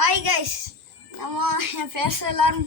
Hi guys, நம்ம என் face எல்லோரும்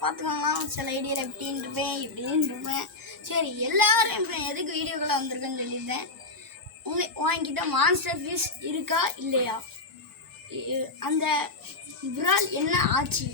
பார்த்துக்கலாம். சில ஐடியாவில் எப்படின்னு இருப்பேன். சரி, எல்லோரும் இப்போ எதுக்கு வீடியோக்குள்ளே வந்திருக்குன்னு சொல்லியிருந்தேன். உங்ககிட்ட மான்ஸ்டர் ஃபிஷ் இருக்கா இல்லையா? அந்த விரால் என்ன ஆச்சு?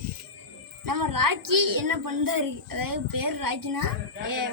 நம்ம ராக்கி என்ன பண்ணுறாரு? அதாவது பேர் ராக்கினா,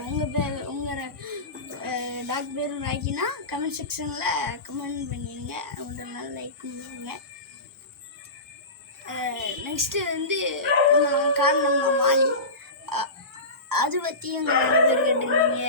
உங்கள் டாக் பேரும் ராக்கினா கமெண்ட் செக்ஷனில் கமெண்ட் பண்ணிடுங்க. ஒரு நாள் லைக் பண்ணுங்க. நெக்ஸ்ட்டு காரணம் மாலி, அது பற்றி எங்கள் நிறைய பேர் கேட்டிருந்தீங்க.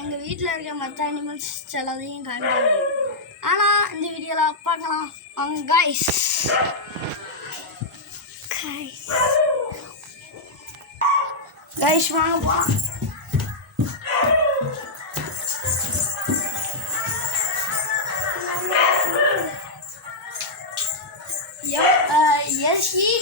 எங்கள் வீட்டில் இருக்க மற்ற அனிமல்ஸ் சிலதையும் காட்டுறாங்க. ஆனால் இந்த வீடியோவில் பார்க்கலாம் வாங்க கைஸ். வாங்க போகலாம்.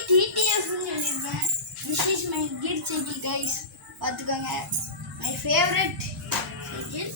TTFன்னு சொல்லியிருப்பேன். This is my kid cycle guys, பார்த்துக்கோங்க. My favourite cycle.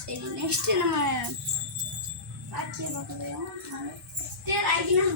சரி, நெக்ஸ்ட்டு நம்ம ராக்கியை பார்க்கலாம். ராக்கினா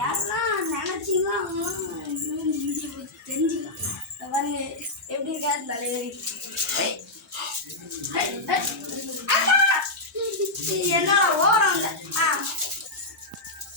யாரெல்லாம் நினச்சிங்களோ அவங்களாம் வீடியோ பற்றி தெரிஞ்சுக்கலாம். பாருங்க எப்படி இருக்காது தலைவரி. என்னோட ஓரம் இல்லை.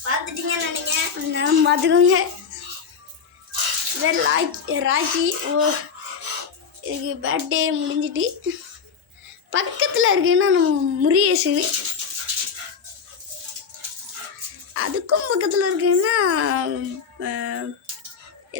பார்த்துட்டீங்கன்னு நினைக்கிறேன். நான் பார்த்துக்கோங்க. ராக்கி இதுக்கு பர்த்டே முடிஞ்சிட்டு பக்கத்தில் இருக்குன்னா நம்ம முருகேஸ்வரி, அதுக்கும் பக்கத்தில் இருக்குன்னா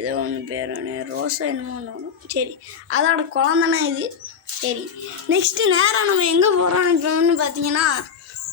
ஏதோ ஒன்று பேர் ரோஸா என்னமோ ஒன்று. சரி, அதோட குழந்தைனா இது. சரி, நெக்ஸ்ட்டு நேரம் நம்ம எங்கே போகிறோம் இப்போன்னு பார்த்தீங்கன்னா,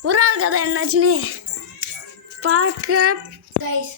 ஒரு ஆள் கதை என்னாச்சுன்னு பார்க்க கைஸ்.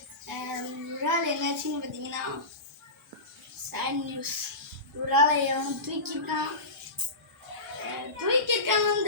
ஒரு ஆள் என்னாச்சுன்னு பார்த்தீங்கன்னா சேட் நியூஸ். ஒரு ஆளை அவன் தூக்கிட்டான்னு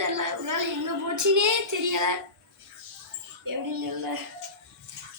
தெரியல. ஒரு ஆள் எங்கே போச்சுன்னே தெரியலை. எப்படின்னு தெரியல.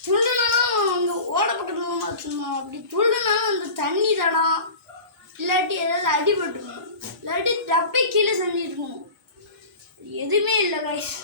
துள்ளுனாலும் அங்கே ஓடப்பட்டுக்கணும் வச்சுருந்தோம். அப்படி துள்ளுனாலும் அந்த தண்ணி தடம் இல்லாட்டி ஏதாவது அடிபட்டுக்கணும், இல்லாட்டி டப்பை கீழே செஞ்சுருக்கணும். எதுவுமே இல்லை கைஸ்.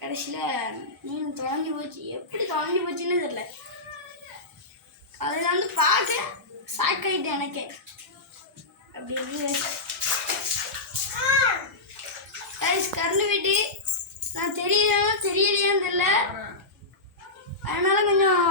கடைசியில் மீன் தொலைஞ்சி போச்சு. எப்படி தொலைஞ்சி போச்சுன்னு தெரியல. அதில் பார்க்க சாக்காயிட்டு எனக்கே. அப்படி இருக்கு கைஸ். கரண்டு போயிட்டு நான் தெரியலையான்னு தெரியல. அதனால கொஞ்சம்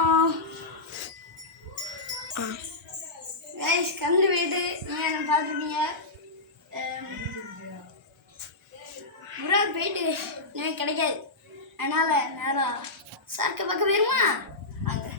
கைஸ் கரண்டு போயிட்டு நீங்கள் என்ன பார்த்துருக்கீங்க. முறால் போயிட்டு எனக்கு கிடைக்காது. அதனால் நேரம் சாக்க பார்க்க போயிருமா? அங்கே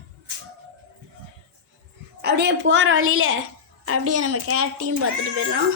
அப்படியே போகிற வழியில் அப்படியே நம்ம கேட்டையும் பார்த்துட்டு போயிடலாம்.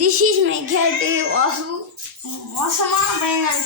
திஸ் இஸ் மை கேட்டு வாசு. மோசமான பையன்.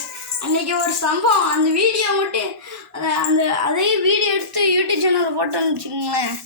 அன்றைக்கி ஒரு சம்பவம், அந்த வீடியோ மட்டும் அதே வீடியோ எடுத்து யூடியூப் சேனலில் போட்டோன்னு வச்சுக்கோங்களேன்,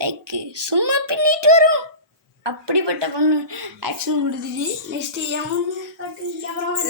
லைக்கு சும்மா பின்னிட்டு வரும். அப்படிப்பட்ட பொண்ணு ஆக்ஷன் கொடுத்துச்சு. நெக்ஸ்ட் கேமரா கேமராமேன்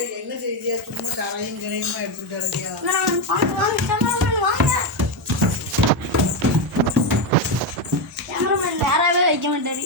நேராகவே வைக்க மாட்டார்.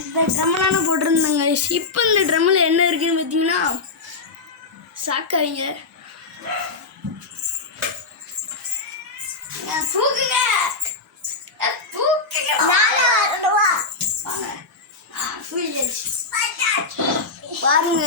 இந்த ட்ரம்மெல்லாம் போட்டிருந்தாங்க. இப்போ இந்த ட்ரம்மில் என்ன இருக்குதுன்னு பார்த்தீங்கன்னா சாக்காவீங்க. தூக்குங்க பாருங்க.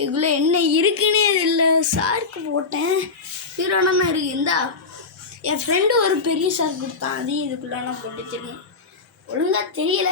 இதுக்குள்ள என்ன இருக்குன்னே இல்லை. சார்க்கு போட்டேன், ஹீரோனா இருக்கு. இந்தா என் ஃப்ரெண்டு ஒரு பெரிய சார் கொடுத்தான், அதையும் இதுக்குள்ள நான் போட்டு வச்சிருக்கேன். ஒழுங்காக தெரியல.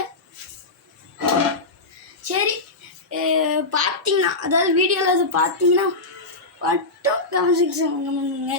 சரி, பார்த்தீங்கன்னா அதாவது வீடியோவில் அது பார்த்தீங்கன்னா மட்டும் கமெண்ட் செக்ஷன் பண்ணுங்க.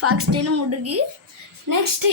ஃபாக்ஸ் டெய்லும் போட்டுருக்கு. நெக்ஸ்ட்டு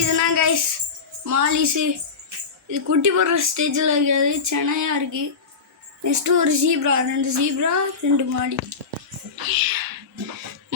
இதுனா கைஸ் மாலிஸு. இது குட்டி போடுற ஸ்டேஜில் இருக்காது, சென்னையாக இருக்குது. நெக்ஸ்ட்டு ஒரு ஜீப்ரா, 2 ஜீப்ரா 2 மாலி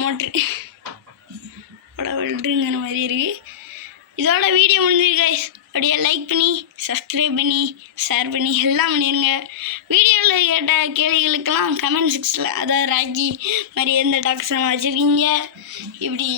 மோட்ரு வெல்ட்ருங்கிற மாதிரி இருக்குது. இதோட வீடியோ முடிஞ்சிருக்கு கைஸ். அப்படியே லைக் பண்ணி சப்ஸ்கிரைப் பண்ணி ஷேர் பண்ணி எல்லாம் பண்ணிடுங்க. வீடியோவில் கேட்ட கேள்விகளுக்கெல்லாம் கமெண்ட் செக்ஷனில், அதாவது ராக்கி மாதிரி எந்த டாக்ஸ்லாம் வச்சுருக்கீங்க, இப்படி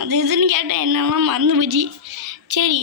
அது இதுன்னு கேட்டேன், என்னெல்லாம் மறந்து போச்சு. சரி,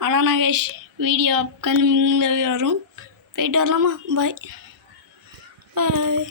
அவ்வளோண்ணா கைஸ். வீடியோ அப்கமிங்கில் வரும். போயிட்டு வரலாமா? பாய் பாய்.